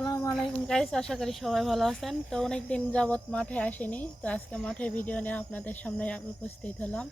আসসালামু আলাইকুম গাইস, আশা করি সবাই ভালো আছেন। তো অনেক দিন যাবত মাঠে আসেনি, তো আজকে মাঠে ভিডিও নিয়ে আপনাদের সামনে উপস্থিত হলাম।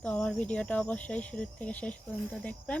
তো আমার ভিডিওটা অবশ্যই শুরু থেকে শেষ পর্যন্ত দেখবেন।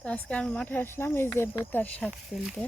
তো আজকে আমি মাঠে আসলাম এই যে বোতার শাক তুলতে,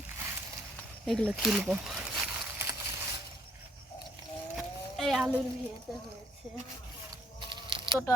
এগুলো তুলবো। এই আলুর ভিয়েতে হয়েছে তোটা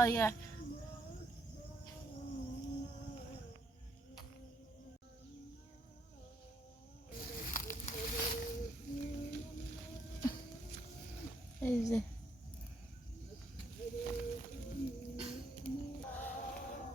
এই যে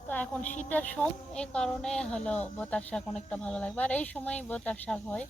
তো এখন শীতের সময়, এই কারণে হলো বোতার শাক অনেকটা ভালো লাগবে। আর এই সময় বোতার শাক হয়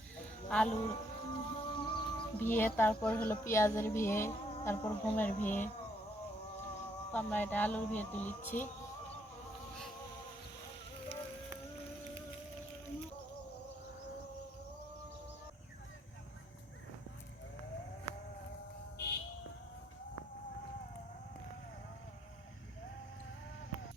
আলুর ভিয়ে, তারপর হলো পেঁয়াজের ভিয়ে, তারপর গমের ভিয়ে। তো আমরা এটা আলুর ভিয়ে তুলিচ্ছি।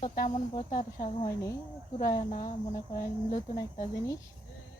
তো তেমন বোতার শাক হয়নি, পুরানা মনে করেন নতুন একটা জিনিস।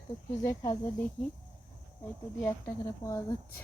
তো খুঁজে খাজে দেখি, এই তো দিয়ে একটা করে পাওয়া যাচ্ছে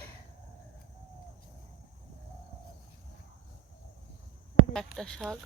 একটা শাক।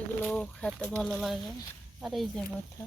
এগুলো খেতে ভালো লাগে। আর এই যে বোতা,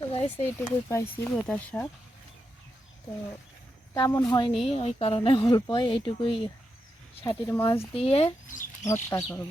তো গাইস এইটুকুই পাইছি বোতার শাক। তো তেমন হয়নি, ওই কারণে অল্প এইটুকুই ছাটির মাছ দিয়ে ভর্তা করব,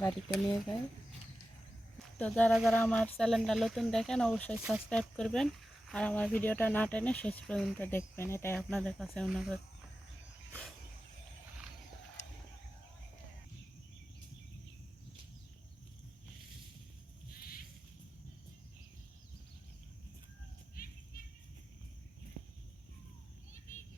বাড়িতে নিয়ে যাই। তো যারা যারা আমার চ্যানেলটা নতুন দেখেন অবশ্যই সাবস্ক্রাইব করবেন, আর আমার ভিডিওটা না টেনে শেষ পর্যন্ত দেখবেন, এটাই আপনাদের কাছে অনুরোধ।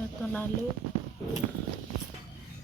নতুন আলু,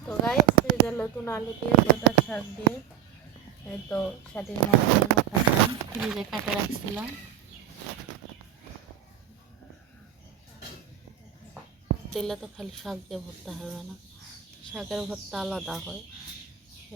তো গাইস এই যে নতুন আলু দিয়ে বোতার শাক দিয়ে, এই তো ছাটির মাছ দিয়ে মাখালাম, ফ্রিজে কাটে রাখছিলাম। তেলে তো খালি শাক দিয়ে ভর্তা হবে না, শাকের ভর্তা আলাদা হয়।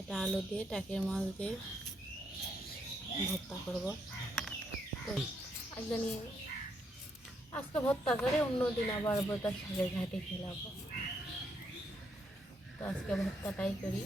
এটা আলু দিয়ে টাকির মাছ দিয়ে ভর্তা করব। তো একদিন আজকে ভর্তা করে অন্যদিন আবার বোতার শাকের ঘাটি খেলাবো। তো আজকে ভর্তাটাই করি,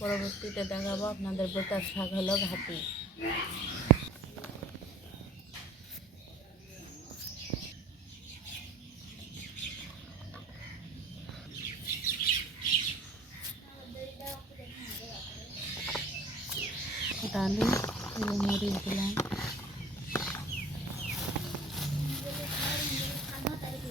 পরবর্তীতে দেখাবো আপনাদের বোতার শাক হলো ঘাটি। ডালি মরিচ দিলাম,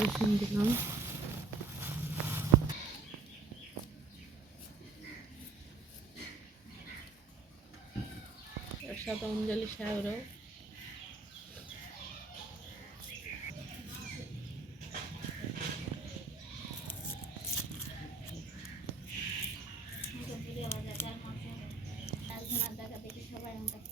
রসুন দিলাম, সাদা অঞ্জলি শাকরও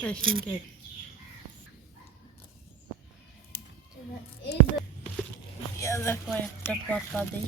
তাই সিংকে পেঁয়াজের কয়েকটা পাতা দিই।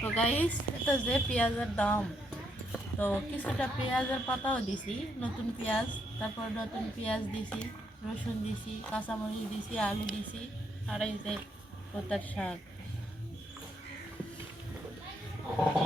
তো গাইস, এটা যে পেঁয়াজের দাম, তো কিছুটা পেঁয়াজের পাতাও দিছি, নতুন পেঁয়াজ, তারপর নতুন পেঁয়াজ দিছি, রসুন দিছি, কাঁচামরিচ দিছি, আলু দিছি, আর এই যে ভর্তার শাক।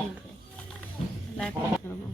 এই যে এখন করবো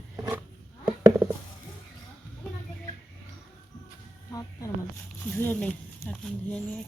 হাতের মধ্যে ধুয়ে নেই, এখন ধুয়ে নিয়ে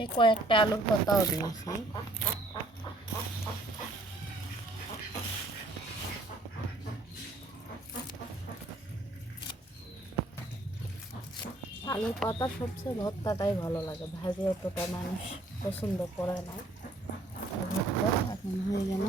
এই কয়েকটা আলুর পাতাও দিয়েছি। আলুর পাতা সবচেয়ে ভর্তাটাই ভালো লাগে, ভাজি অতটা মানুষ পছন্দ করে না। ভর্তা এখন হয়ে গেল,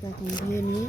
তখন ধুয়ে নিয়ে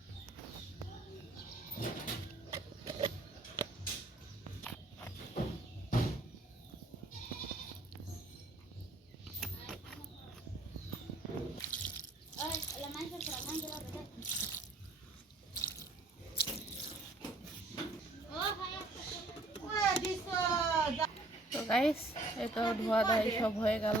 তো গাইস, এই তো ধোয়া ধাই সব হয়ে গেল।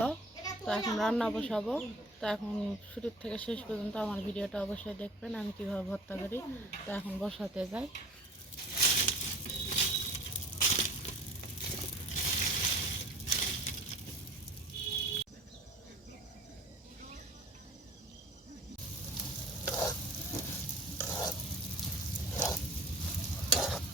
তো এখন রান্না বসাবো। তো এখন শুরু থেকে শেষ পর্যন্ত আমার ভিডিওটা অবশ্যই দেখবেন, আমি কীভাবে ভর্তা করি। তো এখন বসাতে যাই।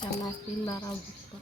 চালা পিলারা ভর্তা।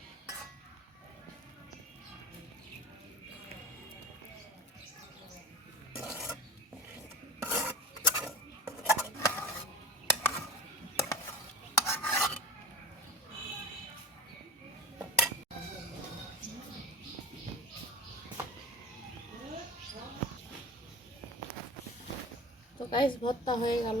তো গাইস, ভর্তা হয়ে গেল।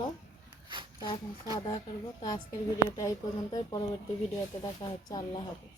তো এখন খাওয়া দাওয়া করবো। তো আজকের ভিডিওটা এই পর্যন্তই, পরবর্তী ভিডিওতে দেখা হচ্ছে। আল্লাহ হাফেজ।